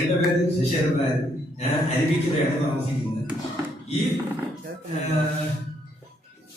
എന്റെ പേര് ശശിധരൻ. ഞാൻ അരുവിക്കരയാണ് താമസിക്കുന്നത്. ഈ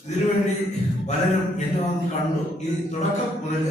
ഇതിനുവേണ്ടി പലരും എന്നെ വന്ന് കണ്ടു. ഈ തുടക്കം മുതൽ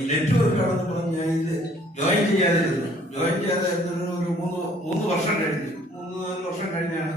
ഈ നെറ്റ്വർക്ക് ആണെന്ന് പറഞ്ഞ് ഞാൻ ഇത് ജോയിൻ ചെയ്യാതിരുന്നു. ജോയിൻ ചെയ്യാതിരുന്ന ഒരു മൂന്ന് വർഷം കഴിഞ്ഞു. 3-4 വർഷം കഴിഞ്ഞാണ്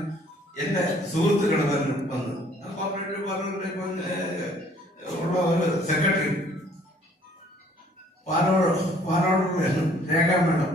എന്റെ സുഹൃത്തുക്കൾ പലരും വന്നത്. കോർപ്പറേറ്റ് പറഞ്ഞിട്ട് ഇപ്പം ഉള്ള ഒരു സെക്രട്ടറി പാലോട് രേഖാ മേഡം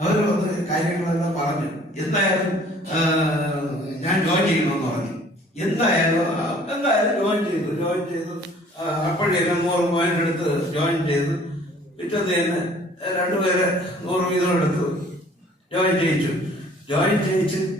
അവർ വന്ന് കാര്യങ്ങളെല്ലാം പറഞ്ഞു. എന്തായാലും ഞാൻ ജോയിൻ ചെയ്യണമെന്ന് പറഞ്ഞു. എന്തായാലും ജോയിൻ ചെയ്തു. അപ്പോഴേക്കും 100 പോയിന്റ് എടുത്ത് ജോയിൻ ചെയ്തു. പിറ്റേന്ന് 2 പേര് 100 വീതം എടുത്തു ജോയിൻ ചെയ്യിച്ചു.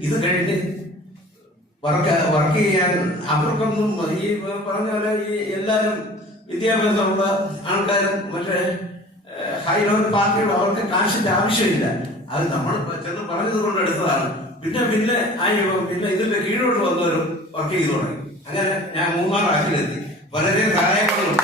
ഇത് കഴിഞ്ഞ് വർക്ക് ചെയ്യാൻ അവർക്കൊന്നും ഈ പറഞ്ഞ പോലെ ഈ എല്ലാവരും വിദ്യാഭ്യാസമുള്ള ആൾക്കാരും മറ്റേ ഹൈ ലെവൽ പാർട്ടികൾ അവർക്ക് കാശിന്റെ ആവശ്യമില്ല. അത് നമ്മൾ ചെന്ന് പറഞ്ഞത് കൊണ്ട് എടുത്തതാണ്. പിന്നെ ഇതിന്റെ കീഴോട്ട് വന്നവരും വർക്ക് ചെയ്തു തുടങ്ങി. അങ്ങനെ ഞാൻ 3 ആക്കിലെത്തി. വളരെ സഹായങ്ങളും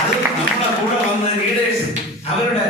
അത് നമ്മുടെ കൂടെ വന്ന ലീഡേഴ്സ് അവരുടെ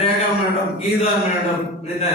രേഖാ മേഡം, ഗീതാ മേഡം, പിന്നെ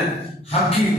ഹക്കീം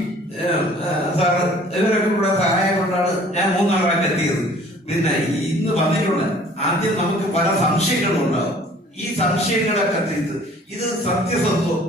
സാറ് ഇവരൊക്കെ കൂടെ സഹായം കൊണ്ടാണ് ഞാൻ 3 എത്തിയത്. പിന്നെ ഇന്ന് വന്നിട്ടുണ്ട്. ആദ്യം നമുക്ക് പല സംശയങ്ങളും ഉണ്ടാകും. ഈ സംശയങ്ങളൊക്കെ തീർത്ത് ഇത് സത്യസത്വം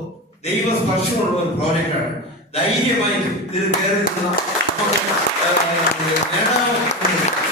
ദൈവസ്പർശമുള്ള ഒരു പ്രോജക്റ്റാണ്. ധൈര്യമായി ഇതിൽ കയറി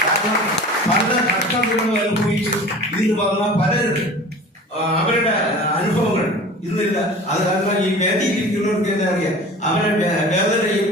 കാരണം പല കഷ്ടതകളും അനുഭവിച്ച് ഇതിൽ വന്ന പലരും അവരുടെ അനുഭവങ്ങൾ ഇന്നില്ല. അത് കാരണം ഈ വേദിയിലിരിക്കുന്നവർക്ക് തന്നെ അറിയാം. അവരുടെ വേദനയും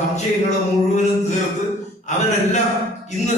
സംശയങ്ങളും മുഴുവനും തീർത്ത് അവരെല്ലാം ഇന്ന്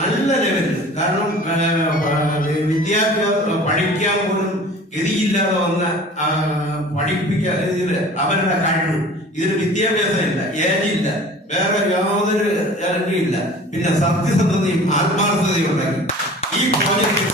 നല്ല ലെവലിൽ, കാരണം വിദ്യാഭ്യാസം പഠിക്കാൻ പോലും ഗതിയില്ലാതെ വന്ന പഠിപ്പിക്കാൻ ഇതില് അവരുടെ കഴിവ്. ഇതിന് വിദ്യാഭ്യാസം ഇല്ല, ഏജില്ല, വേറെ യാതൊരു ഇല്ല. പിന്നെ സത്യസന്ധതയും ആത്മാർത്ഥതയും ഉണ്ടെങ്കിൽ ഈ പ്രോജക്റ്റ്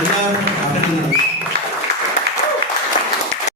എല്ലാ